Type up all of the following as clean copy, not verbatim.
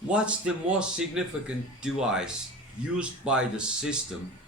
What's the most significant device used by the system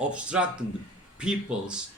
obstructing the people's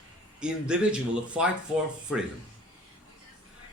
individual fight for freedom?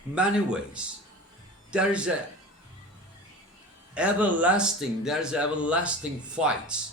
Many ways. There is a everlasting fight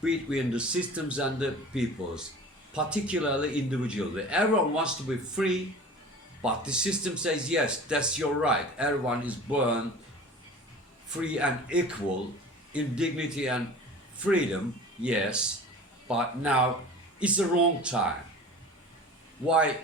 between the systems and the peoples, particularly individually. Everyone wants to be free, but the system says, yes, that's your right. Everyone is born free and equal in dignity and freedom, yes, but now it's the wrong time. Why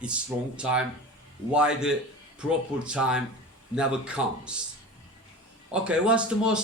it's wrong time? Why the proper time never comes? Okay, what's the most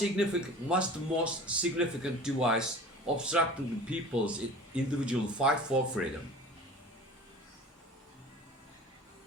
significant device obstructing the people's individual fight for freedom?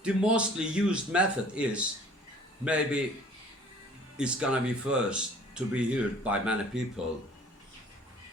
The mostly used method is, maybe it's gonna be first to be heard by many people,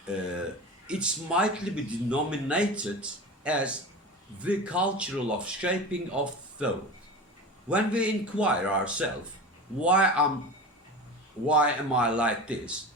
it's mightly be denominated as the cultural of shaping of thought. When we inquire ourselves, why am I like this?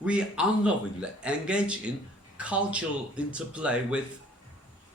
We unknowingly engage in cultural interplay with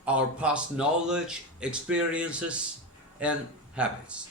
our past knowledge, experiences, and habits.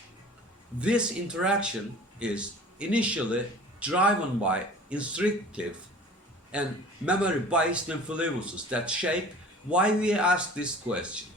This interaction is initially driven by instinctive and memory-based influences that shape why we ask this question.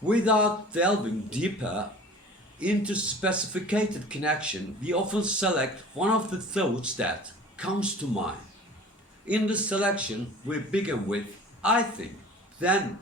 Without delving deeper into specificated connection, we often select one of the thoughts that comes to mind. In the selection, we begin with I think, then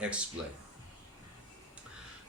explain.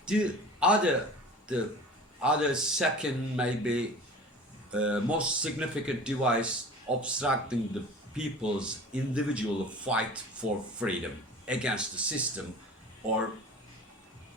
The other, the other second maybe most significant device obstructing the people's individual fight for freedom against the system or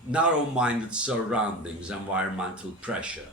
narrow-minded surroundings, environmental pressure.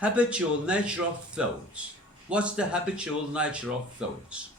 Habitual nature of thoughts. What's the habitual nature of thoughts?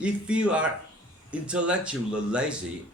If you are intellectually lazy,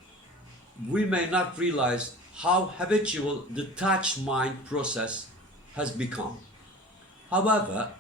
we may not realize how habitual the touch mind process has become. However,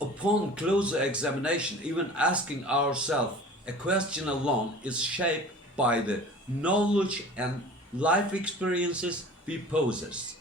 upon closer examination, even asking ourselves a question alone is shaped by the knowledge and life experiences we possess.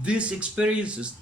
These experiences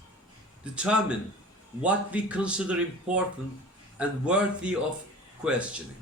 determine what we consider important and worthy of questioning.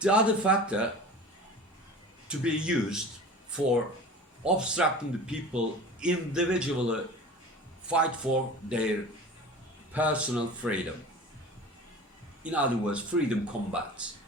The other factor to be used for obstructing the people individually fight for their personal freedom. In other words, freedom combats.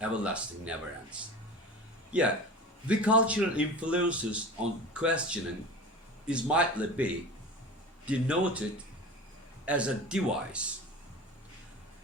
Everlasting never ends. Yeah, the cultural influences on questioning is mightly be denoted as a device.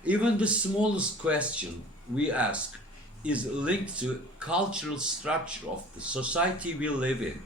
Even the smallest question we ask is linked to cultural structure of the society we live in.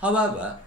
However,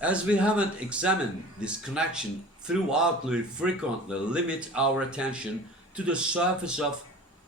as we haven't examined this connection throughout, we frequently limit our attention to the surface of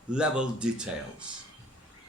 level details.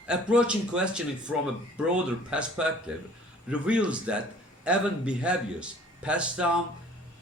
Approaching questioning from a broader perspective reveals that even behaviors passed down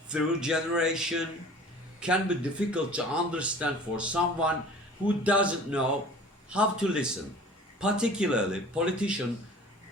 through generation can be difficult to understand for someone who doesn't know how to listen, particularly politicians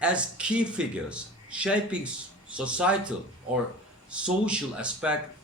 as key figures shaping societal or social aspect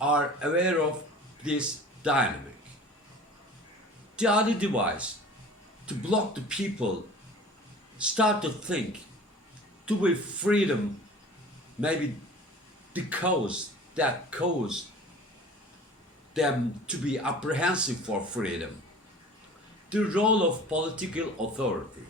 are aware of this dynamic. The other device to block the people start to think to be freedom maybe the cause that caused them to be apprehensive for freedom. The role of political authority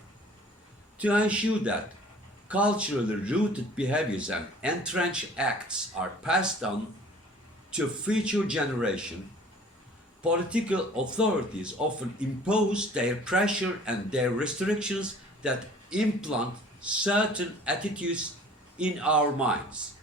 to ensure that culturally rooted behaviors and entrenched acts are passed on to future generation. Political authorities often impose their pressure and their restrictions that implant certain attitudes in our minds.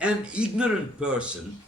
An ignorant person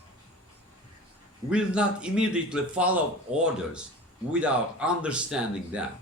will not immediately follow orders without understanding them.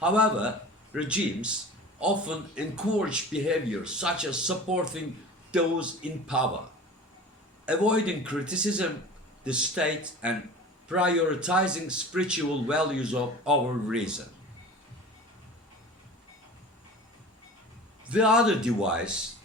However, regimes often encourage behaviors such as supporting those in power, avoiding criticism, the state, and prioritizing spiritual values of our reason. The other device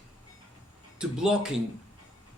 to blocking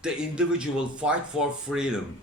the individual fight for freedom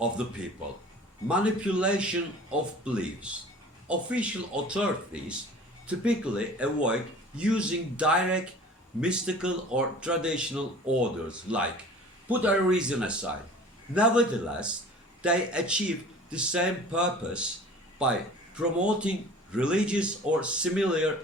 of the people, manipulation of beliefs. Official authorities typically avoid using direct mystical or traditional orders like put our reason aside. Nevertheless, they achieve the same purpose by promoting religious or similar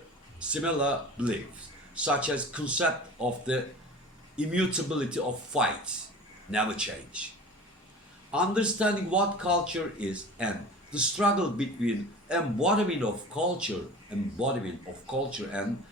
beliefs, such as concept of the immutability of fight, never change. Understanding what culture is and the struggle between embodiment of culture and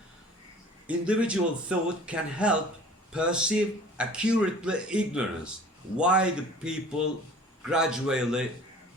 individual thought can help perceive accurately ignorance, why the people gradually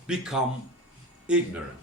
become ignorant.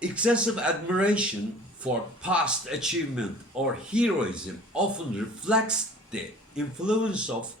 Excessive admiration for past achievement or heroism often reflects the influence of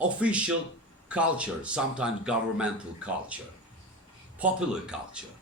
official culture, sometimes governmental culture, popular culture,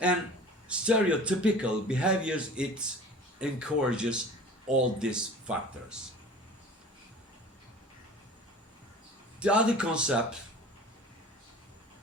and stereotypical behaviors. It encourages all these factors. The other concept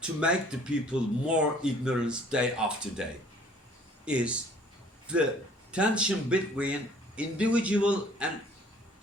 to make the people more ignorant day after day is the tension between individual and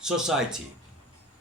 society.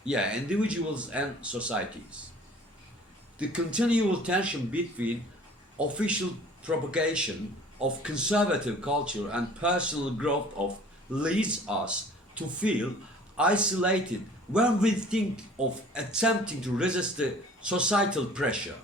Yeah, individuals and societies. The continual tension between official propagation of conservative culture and personal growth of leads us to feel isolated when we think of attempting to resist the societal pressure.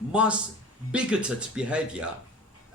Mass bigoted behavior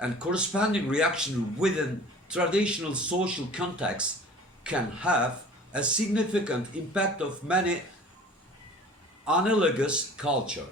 and corresponding reaction within traditional social contexts can have a significant impact of many analogous culture.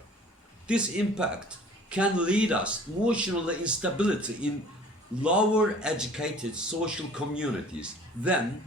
This impact can lead us emotional instability in lower educated social communities. Then,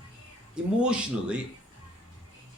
emotionally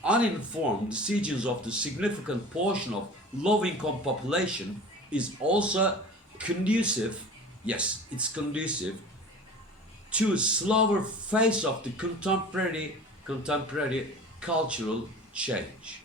uninformed decisions of the significant portion of low income population is also conducive, yes, it's conducive to a slower phase of the contemporary cultural change.